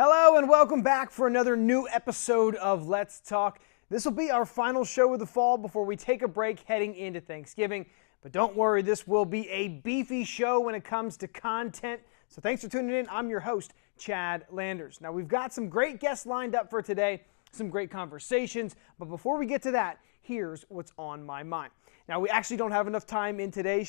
Hello and welcome back for another new episode of Let's Talk. This will be our final show of the fall before we take a break heading into Thanksgiving. But don't worry, this will be a beefy show when it comes to content. So thanks for tuning in. I'm your host, Chad Landers. Now we've got some great guests lined up for today, some great conversations. But before we get to that, here's what's on my mind. Now we actually don't have enough time in today's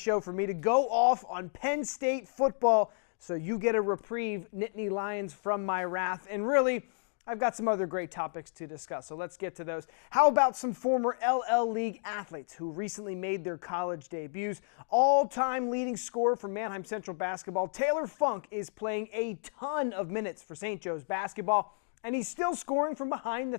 show for me to go off on Penn State football. So you get a reprieve, Nittany Lions, from my wrath. And really, I've got some other great topics to discuss, so let's get to those. How about some former LL League athletes who recently made their college debuts? All-time leading scorer for Manheim Central basketball, Taylor Funk, is playing a ton of minutes for St. Joe's basketball, and he's still scoring from behind the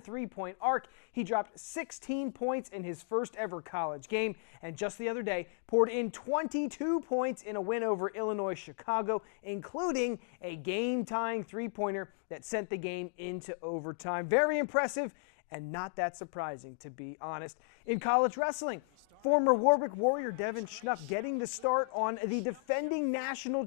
three-point arc. He dropped 16 points in his first ever college game, and just the other day poured in 22 points in a win over Illinois Chicago, including a game-tying three-pointer that sent the game into overtime. Very impressive and not that surprising, to be honest. In college wrestling, former Warwick Warrior Devin Schnupp getting the start on the defending national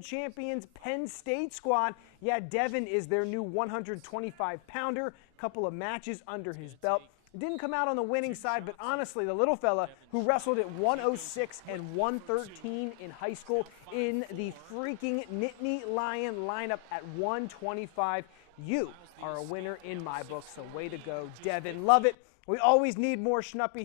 champions Penn State squad. Yeah, Devin is their new 125-pounder, couple of matches under his belt. Didn't come out on the winning side, but honestly, the little fella who wrestled at 106 and 113 in high school in the freaking Nittany Lion lineup at 125, you are a winner in my book, so way to go, Devin. Love it. We always need more Schnuppy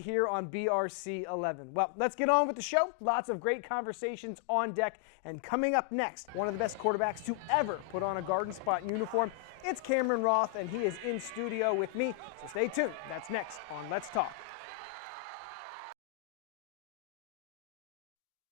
here on BRC 11. Well, let's get on with the show. Lots of great conversations on deck. And coming up next, one of the best quarterbacks to ever put on a Garden Spot uniform. It's Cameron Roth, and he is in studio with me. So stay tuned. That's next on Let's Talk.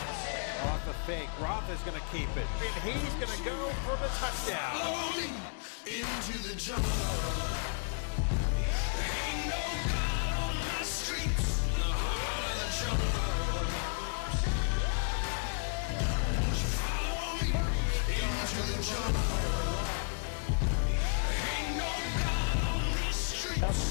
Off the fake. Roth is going to keep it. And he's going to go for the touchdown. Rolling into the jungle.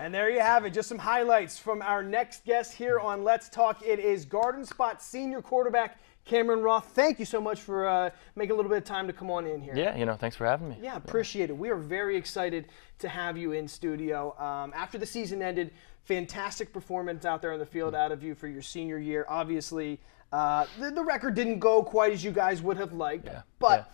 And there you have it, just some highlights from our next guest here on Let's Talk. It is Garden Spot senior quarterback Cameron Roth. Thank you so much for making a little bit of time to come on in here. Yeah, thanks for having me. Yeah, appreciate it. We are very excited to have you in studio. After the season ended, fantastic performance out there on the field out of you for your senior year. Obviously, the record didn't go quite as you guys would have liked, but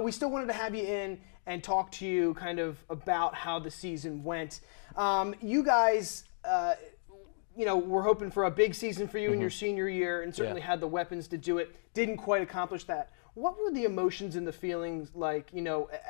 we still wanted to have you in and talk to you kind of about how the season went. You guys, we're hoping for a big season for you in your senior year, and certainly had the weapons to do it. Didn't quite accomplish that. What were the emotions and the feelings like,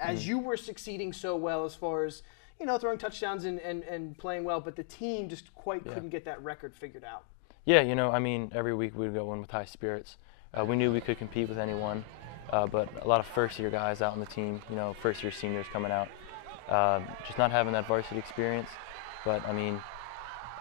as you were succeeding so well as far as, throwing touchdowns and playing well, but the team just quite couldn't get that record figured out? Yeah, every week we'd go in with high spirits. We knew we could compete with anyone, but a lot of first-year guys out on the team, first-year seniors coming out, just not having that varsity experience. But,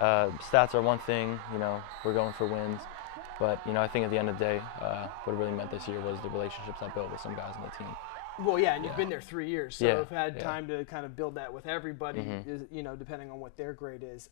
stats are one thing, we're going for wins. But, I think at the end of the day, what it really meant this year was the relationships I built with some guys on the team. Well, yeah, and you've been there 3 years, so you've had time to kind of build that with everybody, depending on what their grade is.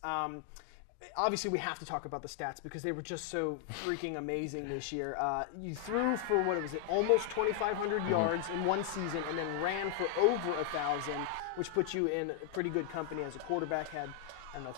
Obviously, we have to talk about the stats because they were just so freaking amazing this year. You threw for, almost 2,500 yards in one season and then ran for over 1,000, which puts you in pretty good company as a quarterback, had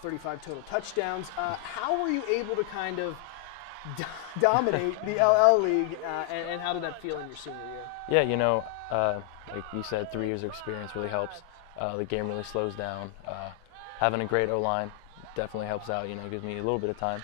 35 total touchdowns. How were you able to kind of dominate the LL League, and how did that feel in your senior year? Yeah, like you said, 3 years of experience really helps. The game really slows down. Having a great O-line definitely helps out, gives me a little bit of time.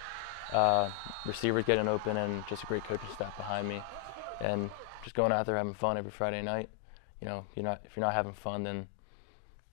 Receivers getting open and just a great coaching staff behind me. And just going out there having fun every Friday night. If you're not having fun, then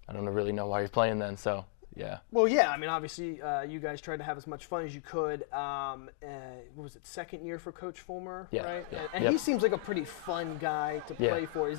I don't really know why you're playing then, so yeah. Well, yeah, obviously you guys tried to have as much fun as you could. What was it, second year for Coach Fulmer, right? Yeah. And he seems like a pretty fun guy to play for.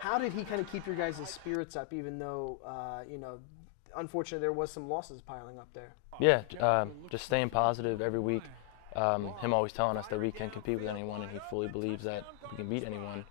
How did he kind of keep your guys' spirits up, even though, unfortunately there was some losses piling up there? Yeah, just staying positive every week. Him always telling us that we can compete with anyone, and he fully believes that we can beat anyone.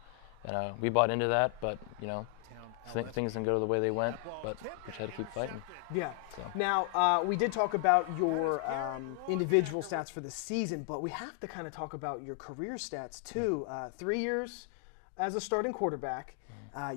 And we bought into that, but, things didn't go the way they went, but we just had to keep fighting. Yeah. So. Now, we did talk about your individual stats for the season, but we have to kind of talk about your career stats too. 3 years as a starting quarterback,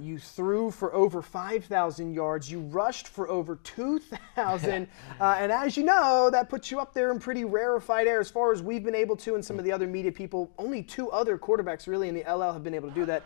You threw for over 5,000 yards. You rushed for over 2,000. And as you know, that puts you up there in pretty rarefied air. As far as we've been able to, and some of the other media people, only 2 other quarterbacks really in the LL have been able to do that.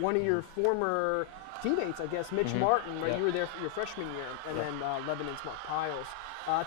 One of your former teammates, I guess, Mitch Martin, right? Yep. You were there for your freshman year, and then Lebanon's Mark Piles.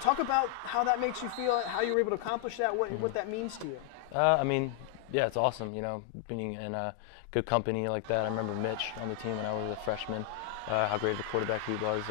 Talk about how that makes you feel, how you were able to accomplish that, what that means to you. I mean, yeah, it's awesome, you know, being in a good company like that. I remember Mitch on the team when I was a freshman, how great of a quarterback he was.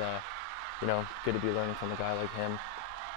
You know, good to be learning from a guy like him.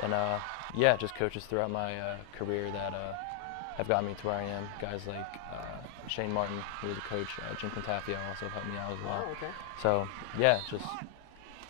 And yeah, just coaches throughout my career that have gotten me to where I am. Guys like Shane Martin, who was a coach, Jim Contafio also helped me out as well. Oh, okay. So yeah, just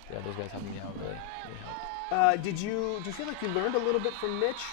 those guys helping me out really helped. Do you feel like you learned a little bit from Mitch?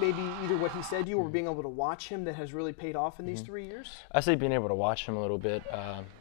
Maybe either what he said to you or being able to watch him that has really paid off in these 3 years? I say being able to watch him a little bit,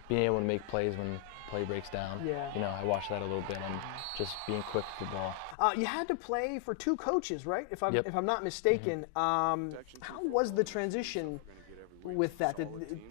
being able to make plays when play breaks down. Yeah. You know, I watched that a little bit and just being quick with the ball. You had to play for 2 coaches, right? If I'm not mistaken. How was the transition with that?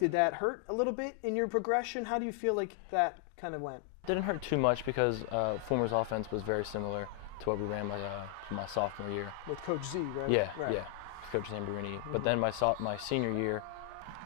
Did that hurt a little bit in your progression? How do you feel like that kind of went? Didn't hurt too much because Fulmer's offense was very similar to what we ran my sophomore year. With Coach Z, right? Yeah, right. yeah, Coach Zambarini. But then my senior year,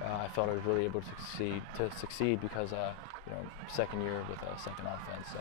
I felt I was really able to succeed because you know, second year with a second offense, so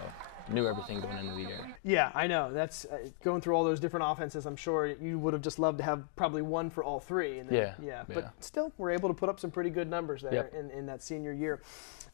knew everything going into the year. Yeah, I know. That's going through all those different offenses. I'm sure you would have just loved to have probably one for all 3. And then, yeah. But still, we're able to put up some pretty good numbers there in that senior year.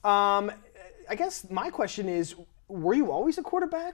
I guess my question is, were you always a quarterback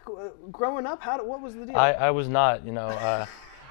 growing up? What was the deal? I was not. You know,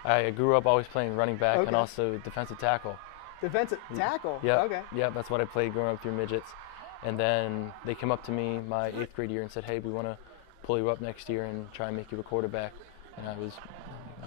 I grew up always playing running back and also defensive tackle. Defensive tackle? Yeah. Okay. Yeah, that's what I played growing up through midgets. And then they came up to me my 8th grade year and said, hey, we want to pull you up next year and try and make you a quarterback. And I was,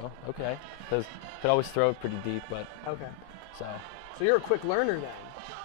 oh, okay. Because I could always throw it pretty deep, but. Okay. So you're a quick learner then?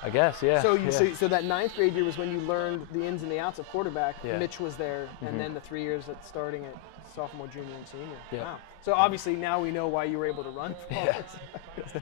I guess, yeah. So that 9th grade year was when you learned the ins and the outs of quarterback. Yeah. Mitch was there, and then the 3 years starting at sophomore, junior, and senior. Yeah. Wow. So obviously now we know why you were able to run.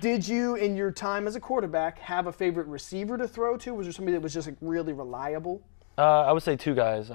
Did you, in your time as a quarterback, have a favorite receiver to throw to? Was there somebody that was just like really reliable? I would say 2 guys.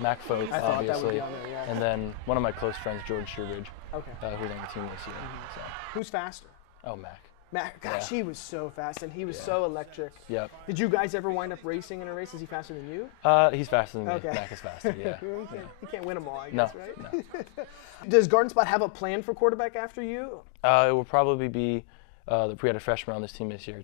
Mac Folk, I thought obviously, that would be on there, yeah. and then one of my close friends, George Shearbridge, Okay. who's on the team this year. So. Who's faster? Oh, Mac. Mac, gosh, he was so fast, and he was so electric. Yep. Did you guys ever wind up racing in a race? Is he faster than you? He's faster than me. Okay. Mac is faster, yeah. You can't win them all, I No, guess, right? no. Does Garden Spot have a plan for quarterback after you? It will probably be, we had a freshman on this team this year,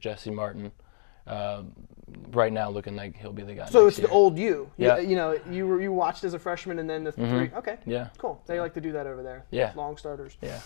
Jesse Martin. Right now, looking like he'll be the guy. So next it's year. the old you. Yeah. You know, you watched as a freshman, and then the 3. Okay. Yeah. Cool. They like to do that over there. Yeah. Long starters. Yeah.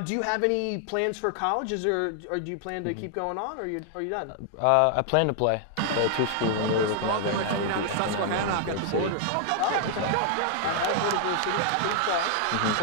Do you have any plans for college? Or do you plan to keep going on, or are you done? I plan to play. The 2 schools I'm really looking at right Coming down to Susquehanna at the border.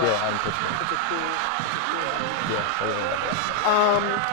Yeah, I'm pushing. It's a cool. Yeah, I really like that.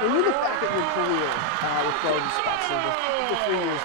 When you look back at your career with Garden Spot, so the 3 years,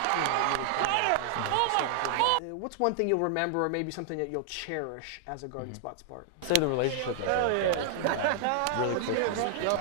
what's one thing you'll remember, or maybe something that you'll cherish as a Garden Spot Spartan? Say the relationship. Really close.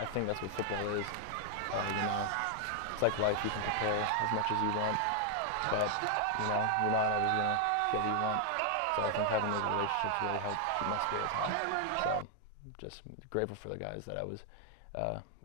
I think that's what football is. You know, it's like life. You can prepare as much as you want, but you know, you're not always gonna get what you want. So I think having those relationships really help keep my spirits high. So just grateful for the guys that I was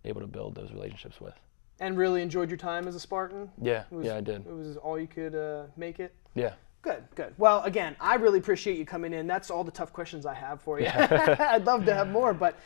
able to build those relationships with. And really enjoyed your time as a Spartan? Yeah, yeah, I did. It was all you could make it? Yeah. Good, good. Well, again, I really appreciate you coming in. That's all the tough questions I have for you. I'd love to have more, but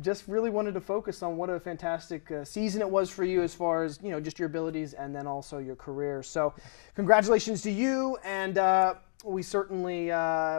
just really wanted to focus on what a fantastic season it was for you as far as, you know, just your abilities and then also your career. So congratulations to you, and we certainly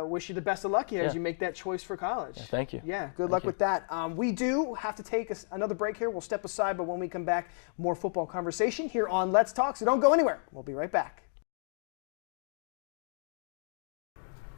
wish you the best of luck here as you make that choice for college. Yeah, thank you. Yeah, good luck with that. We do have to take another break here. We'll step aside, but when we come back, more football conversation here on Let's Talk, so don't go anywhere. We'll be right back.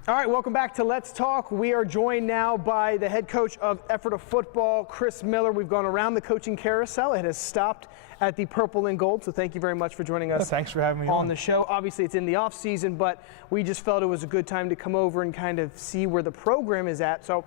All right, welcome back to Let's Talk. We are joined now by the head coach of Ephrata Football, Chris Miller. We've gone around the coaching carousel. It has stopped at the purple and gold, so thank you very much for joining us. Thanks for having me on the show. Obviously, it's in the off season, but we just felt it was a good time to come over and kind of see where the program is at. So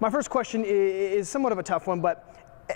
my first question is somewhat of a tough one, but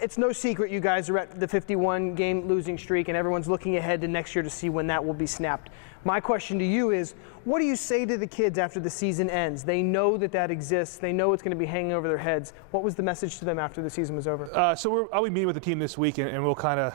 it's no secret you guys are at the 51-game losing streak, and everyone's looking ahead to next year to see when that will be snapped. My question to you is, what do you say to the kids after the season ends? They know that exists. They know it's going to be hanging over their heads. What was the message to them after the season was over? I'll be meeting with the team this week, and we'll kind of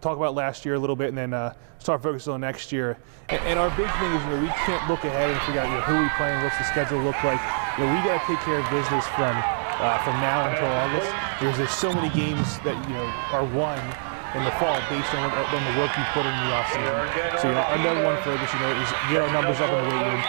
talk about last year a little bit, and then start focusing on next year. And our big thing is, we can't look ahead and figure out who we playing, what's the schedule look like. We got to take care of business from now until August. There's so many games that are won in the fall based on the work you put in the offseason. So our number one focus, is get our numbers up in the weight room,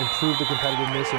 improve the competitiveness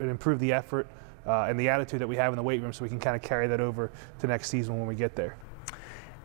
and improve the effort and the attitude that we have in the weight room, so we can kind of carry that over to next season when we get there.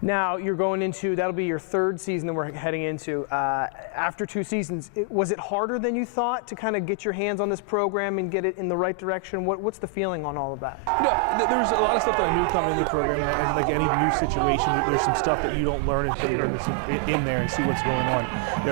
Now you're going into, that'll be your third season that we're heading into. After 2 seasons, was it harder than you thought to kind of get your hands on this program and get it in the right direction? What's the feeling on all of that? There's a lot of stuff that I knew coming into the program, and like any new situation, there's some stuff that you don't learn until you're in there and see what's going on.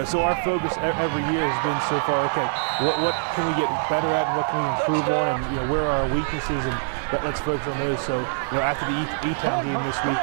So our focus every year has been so far, okay, what can we get better at, and what can we improve on, and where are our weaknesses, and let's focus on those. So, after the E-Town game this week,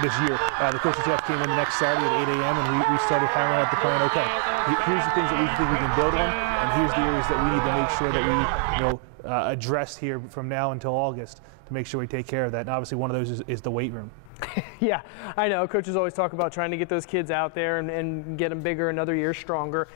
this year, the coaching staff came in the next Saturday at 8 a.m. and we started hammering out the plan. Okay, here's the things that we think we can build on, and here's the areas that we need to make sure that we, address here from now until August to make sure we take care of that. And obviously, one of those is the weight room. Yeah, I know. Coaches always talk about trying to get those kids out there and get them bigger, another year stronger.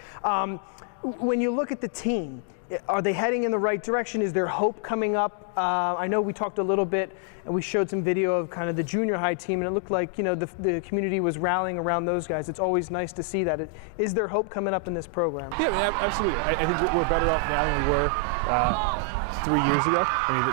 When you look at the team, are they heading in the right direction? Is there hope coming up? I know we talked a little bit and we showed some video of kind of the junior high team, and it looked like the community was rallying around those guys. It's always nice to see that. Is there hope coming up in this program? Yeah, absolutely. I think we're better off now than we were 3 years ago.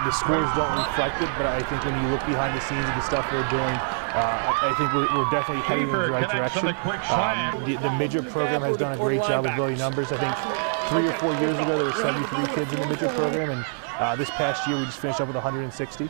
The scores don't reflect it, but I think when you look behind the scenes of the stuff we're doing, I think we're definitely heading in the right direction. The midget program has done a great job of building numbers. I think 3 or 4 years ago there were 73 kids in the midget program, and this past year we just finished up with 160.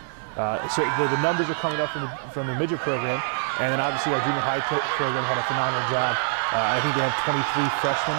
So the numbers are coming up from the midget program, and then obviously our junior high program had a phenomenal job. I think they have 23 freshmen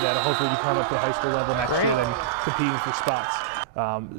that hopefully will come up to high school level next year and competing for spots.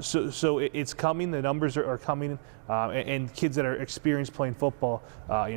So it's coming. The numbers are coming, and kids that are experienced playing football,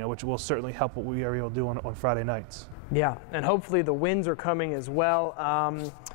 which will certainly help what we are able to do on Friday nights. Yeah, and hopefully the wins are coming as well.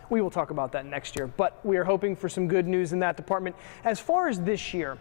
We will talk about that next year, but we are hoping for some good news in that department. As far as this year,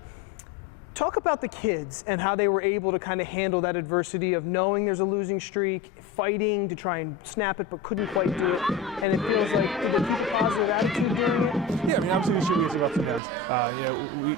talk about the kids and how they were able to kind of handle that adversity of knowing there's a losing streak, fighting to try and snap it but couldn't quite do it. And it feels like, did they keep a positive attitude during it? Yeah, obviously this year we had some ups and downs.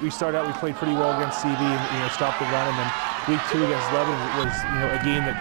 We started out, we played pretty well against CV and stopped the run, and then week 2 against Lebanon was a game that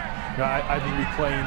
I've been replaying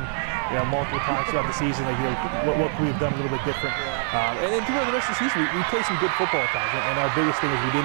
multiple times throughout the season. What could we have done a little bit different? And then throughout the rest of the season, we played some good football at times, and our biggest thing is we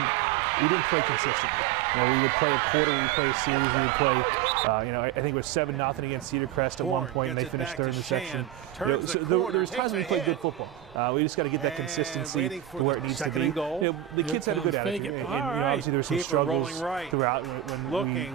didn't play consistently. We would play a quarter, we would play a series, we would play, I think it was 7-0 against Cedar Crest at one point, and they finished third in the section. So there was times when we played good football. We just got to get that consistency to where it needs to be. The kids had a good attitude, and obviously there were some struggles throughout when the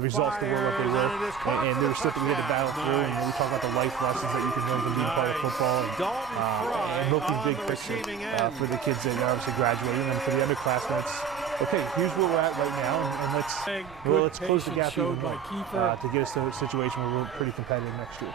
results were what they were, and there was stuff that we had to battle through, and we talk about the life lessons that you can learn from being part of football, and looking big picture for the kids that are obviously graduating, and for the underclassmen, okay, here's where we're at right now, and let's close the gap even more to get us to a situation where we're pretty competitive next year.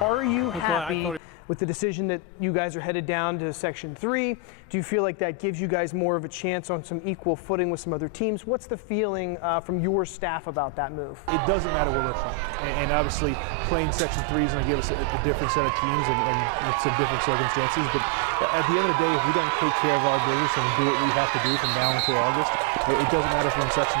Are you happy with the decision that you guys are headed down to Section 3? Do you feel like that gives you guys more of a chance on some equal footing with some other teams? What's the feeling from your staff about that move? It doesn't matter where we're from. And obviously playing Section 3 is going to give us a different set of teams and some different circumstances. But at the end of the day, if we don't take care of our business and do what we have to do from now until August, it doesn't matter if we're in Section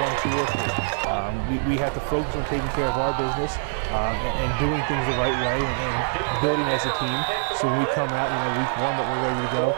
1, 2, or 3. We have to focus on taking care of our business and doing things the right way and building as a team. So when we come out, week 1, that we're ready to go,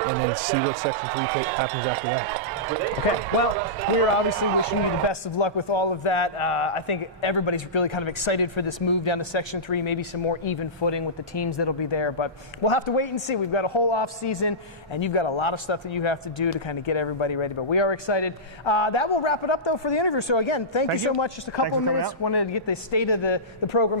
and then see what Section 3 happens after that. Okay, well, we are obviously wishing you the best of luck with all of that. I think everybody's really kind of excited for this move down to Section 3, maybe some more even footing with the teams that'll be there, but we'll have to wait and see. We've got a whole off season, and you've got a lot of stuff that you have to do to kind of get everybody ready, but we are excited. That will wrap it up, though, for the interview. So, again, thank you so much. Just a couple of minutes. Wanted to get the state of the program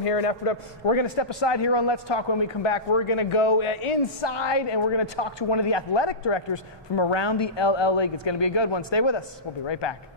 here and effort up. We're going to step aside here on Let's Talk. When we come back, we're going to go inside, and we're going to talk to one of the athletic directors from around the LL League. It's going to be a good good one. Stay with us. We'll be right back.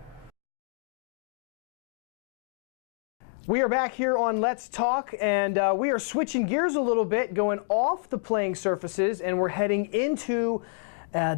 We are back here on Let's Talk, and we are switching gears a little bit, going off the playing surfaces, and we're heading into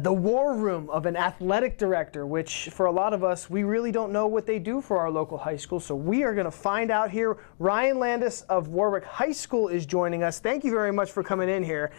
the war room of an athletic director, which for a lot of us, we really don't know what they do for our local high school. So we are going to find out here. Ryan Landis of Warwick High School is joining us. Thank you very much for coming in here.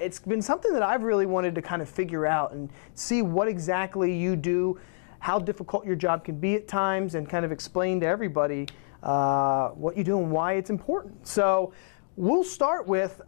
It's been something that I've really wanted to kind of figure out and see what exactly you do, how difficult your job can be at times, and kind of explain to everybody what you do and why it's important. So we'll start with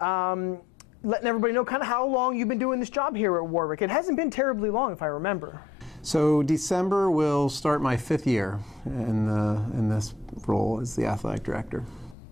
letting everybody know kind of how long you've been doing this job here at Warwick. It hasn't been terribly long, if I remember. So December will start my 5th year in this role as the athletic director.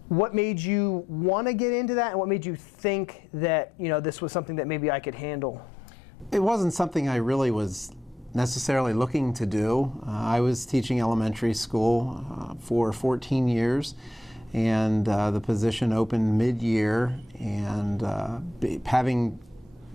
What made you want to get into that, and what made you think that this was something that maybe I could handle? It wasn't something I really was necessarily looking to do. I was teaching elementary school for 14 years, and the position opened mid-year, and having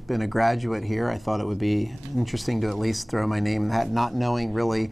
been a graduate here, I thought it would be interesting to at least throw my name in that, not knowing really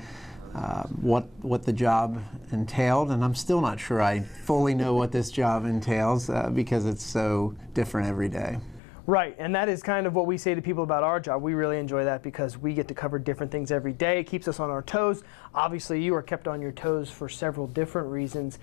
what the job entailed, and I'm still not sure I fully know what this job entails because it's so different every day. Right, and that is kind of what we say to people about our job. We really enjoy that because we get to cover different things every day. It keeps us on our toes. Obviously, you are kept on your toes for several different reasons.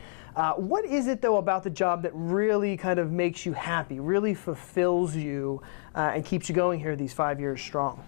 What is it, though, about the job that really kind of makes you happy, really fulfills you, and keeps you going here these 5 years strong?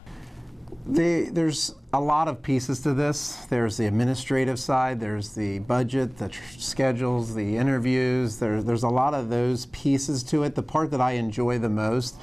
There's a lot of pieces to this. There's the administrative side, there's the budget, the schedules, the interviews. There's a lot of those pieces to it. The part that I enjoy the most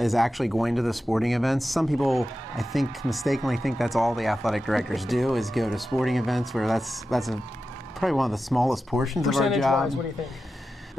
is actually going to the sporting events. Some people, I think, mistakenly think that's all the athletic directors do is go to sporting events, where that's probably one of the smallest portions of our job. Percentage-wise, what do you think?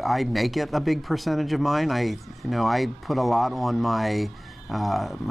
I make it a big percentage of mine. I put a lot on my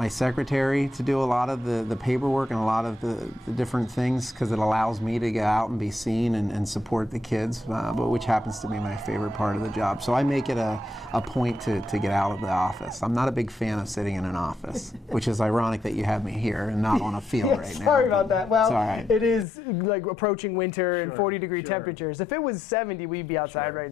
secretary to do a lot of the paperwork and a lot of the different things, because it allows me to go out and be seen and support the kids, but which happens to be my favorite part of the job. So I make it a point to get out of the office. I'm not a big fan of sitting in an office, which is ironic that you have me here and not on a field right now. Sorry about that. Well, right. It is like approaching winter and 40-degree temperatures. If it was 70, we'd be outside right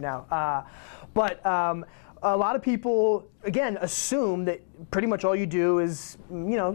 now. But a lot of people, again, assume that pretty much all you do is,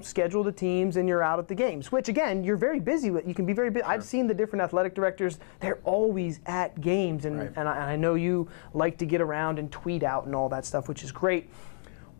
schedule the teams and you're out at the games, which, again, you're very busy with. You can be very busy. Sure. I've seen the different athletic directors. They're always at games, and, and I know you like to get around and tweet out and all that stuff, which is great.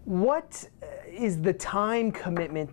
What is the time commitment,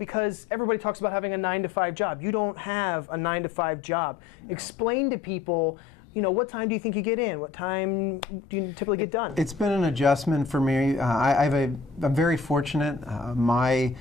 because everybody talks about having a 9-to-5 job. You don't have a 9-to-5 job. No. Explain to people, what time do you think you get in? What time do you typically get done? It's been an adjustment for me. I'm very fortunate. My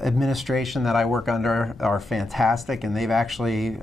administration that I work under are fantastic, and they've actually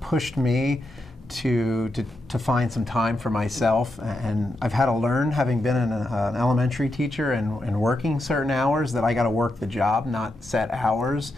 pushed me to find some time for myself. And I've had to learn, having been an elementary teacher and working certain hours, that I got to work the job, not set hours.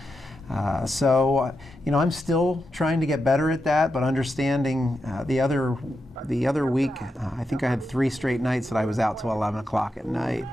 So I'm still trying to get better at that, but understanding the other week, I think I had 3 straight nights that I was out till 11 o'clock at night.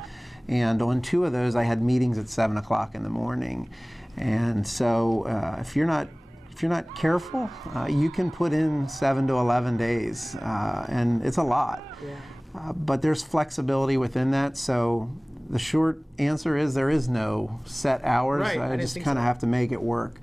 And on 2 of those, I had meetings at 7 o'clock in the morning. And so if you're not careful, you can put in 7 to 11 days, and it's a lot. Yeah. But there's flexibility within that. So the short answer is there is no set hours. Right. I just kind of have to make it work.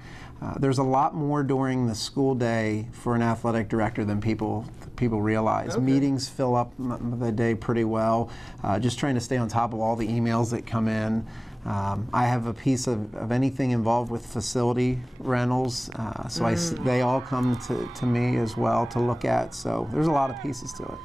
There's a lot more during the school day for an athletic director than people realize. Okay. Meetings fill up the day pretty well. Just trying to stay on top of all the emails that come in. I have a piece of anything involved with facility rentals, so they all come to me as well to look at. So there's a lot of pieces to it.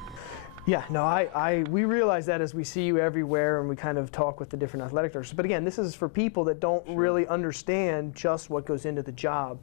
Yeah, no, we realize that as we see you everywhere and we kind of talk with the different athletic directors. But again, this is for people that don't really understand just what goes into the job.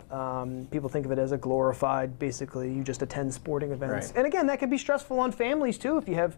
People think of it as a glorified, basically, you just attend sporting events. Right. And again, that can be stressful on families too. If you have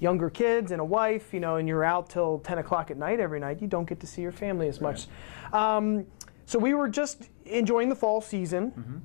younger kids and a wife, and you're out till 10 o'clock at night every night, you don't get to see your family as much. So we were just enjoying the fall season. Mm-hmm.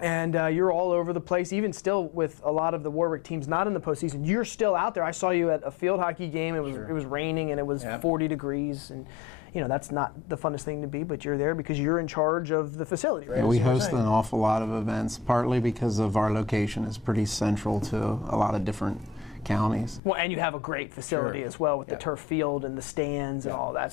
And you're all over the place, even still with a lot of the Warwick teams not in the postseason. You're still out there. I saw you at a field hockey game. It was raining and it was 40 degrees, and that's not the funnest thing to be, but you're there because you're in charge of the facility, right? Yeah, we host an awful lot of events, partly because of our location is pretty central to a lot of different counties. Well, and you have a great facility as well with the turf field and the stands and all that.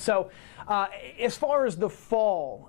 So, as far as the fall,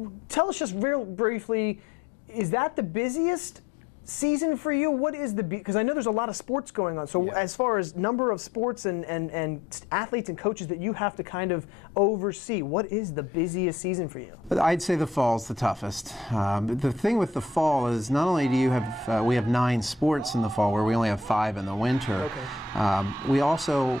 tell us just real briefly, is that the busiest season for you? What is because I know there's a lot of sports going on. So as far as number of sports and athletes and coaches that you have to kind of oversee, what is the busiest season for you? I'd say the fall's the toughest. The thing with the fall is not only do you have, we have 9 sports in the fall where we only have 5 in the winter. Okay. We also,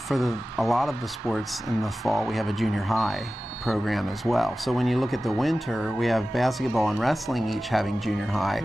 for a lot of the sports in the fall, we have a junior high program as well. So when you look at the winter, we have basketball and wrestling each having junior high,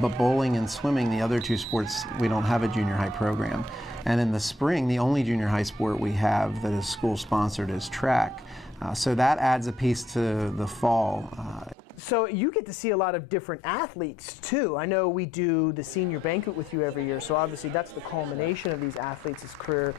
but bowling and swimming, the other 2 sports, we don't have a junior high program. And in the spring, the only junior high sport we have that is school sponsored is track. So that adds a piece to the fall. So you get to see a lot of different athletes too. I know we do the senior banquet with you every year, so obviously that's the culmination of these athletes' career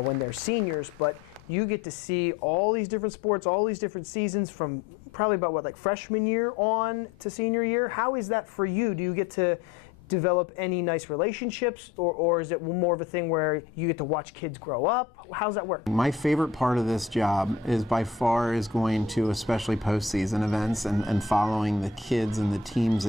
when they're seniors, but you get to see all these different sports, all these different seasons from probably about what, like freshman year on to senior year. How is that for you? Do you get to develop any nice relationships, or is it more of a thing where you get to watch kids grow up? How does that work? My favorite part of this job is by far is going to especially postseason events and following the kids and the teams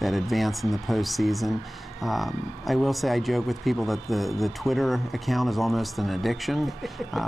that advance in the postseason. I will say I joke with people that the Twitter account is almost an addiction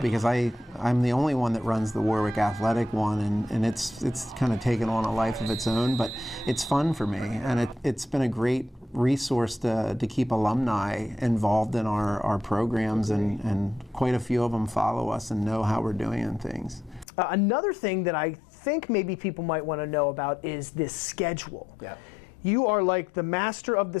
because I'm the only one that runs the Warwick Athletic one, and it's kind of taken on a life of its own, but it's fun for me, and it's been a great resource to keep alumni involved in our programs, and quite a few of them follow us and know how we're doing things. Another thing that I think maybe people might want to know about is this schedule. Yeah. You are like the master of the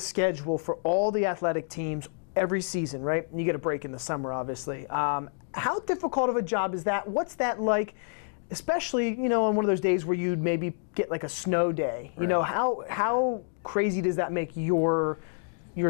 schedule for all the athletic teams every season, right? You get a break in the summer, obviously. How difficult of a job is that? What's that like, especially, on one of those days where you'd maybe get like a snow day? Right. How crazy does that make your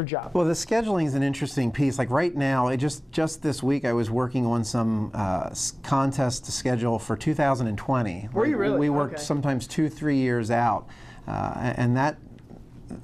job? Well, the scheduling is an interesting piece. Like right now, just this week, I was working on some contests to schedule for 2020. Were you really? We worked sometimes 2-3 years out, and that.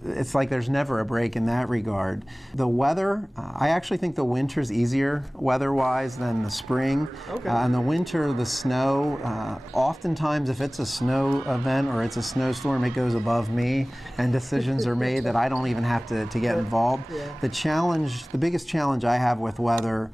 It's like there's never a break in that regard. The weather, I actually think the winter's easier weather-wise than the spring. Okay. In the winter, the snow, oftentimes if it's a snow event or it's a snowstorm, it goes above me and decisions are made that I don't even have to get involved. Yeah. The biggest challenge I have with weather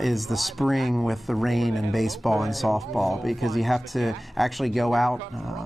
is the spring with the rain and baseball and softball, because you have to actually go out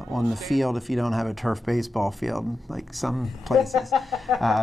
on the field if you don't have a turf baseball field, like some places.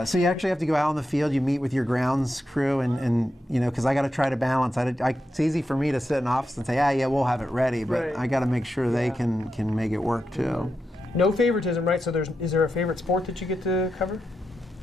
So you actually have to go out on the field, you meet with your grounds crew, and because I got to try to balance. It's easy for me to sit in the office and say, yeah, we'll have it ready, but I got to make sure they can make it work too. No favoritism, right? So is there a favorite sport that you get to cover?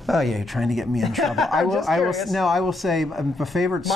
Oh yeah, you're trying to get me in trouble. I will say my favorite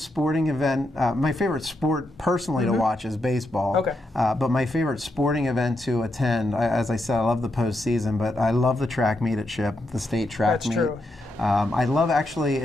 sporting event. My favorite sport personally to watch is baseball. Okay. But my favorite sporting event to attend, as I said, I love the postseason, but I love the track meet at SHIP, the state track meet. That's true. I love actually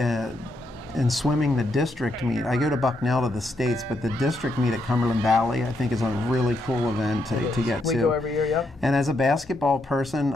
in swimming the district meet. I go to Bucknell to the States, but the district meet at Cumberland Valley I think is a really cool event to get to. We go every year, yep. And as a basketball person,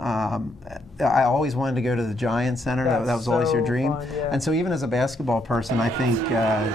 I always wanted to go to the Giant Center. That was always your dream. Fun, yeah. And so even as a basketball person, I think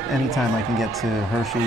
anytime I can get to Hershey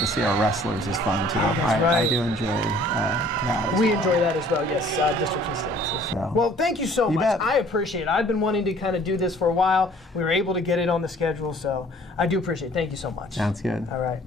to see our wrestlers is fun too. I do enjoy that. We enjoy that as well, yes, district and states. So. Well, thank you so much. Bet. I appreciate it. I've been wanting to kind of do this for a while. We were able to get it on the schedule, so I do appreciate it. Thank you so much. Sounds good. All right.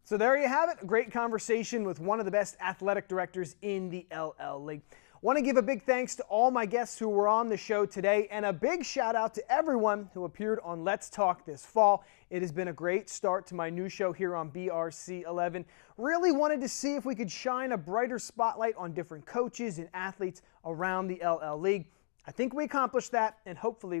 So there you have it, a great conversation with one of the best athletic directors in the LL League. Want to give a big thanks to all my guests who were on the show today, and a big shout out to everyone who appeared on Let's Talk this fall. It has been a great start to my new show here on BRC 11. Really wanted to see if we could shine a brighter spotlight on different coaches and athletes around the LL League. I think we accomplished that, and hopefully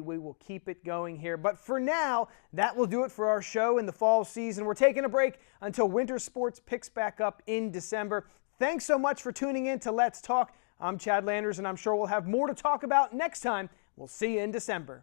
we will keep it going here. But for now, that will do it for our show in the fall season. We're taking a break until winter sports picks back up in December. Thanks so much for tuning in to Let's Talk. I'm Chad Landers, and I'm sure we'll have more to talk about next time. We'll see you in December.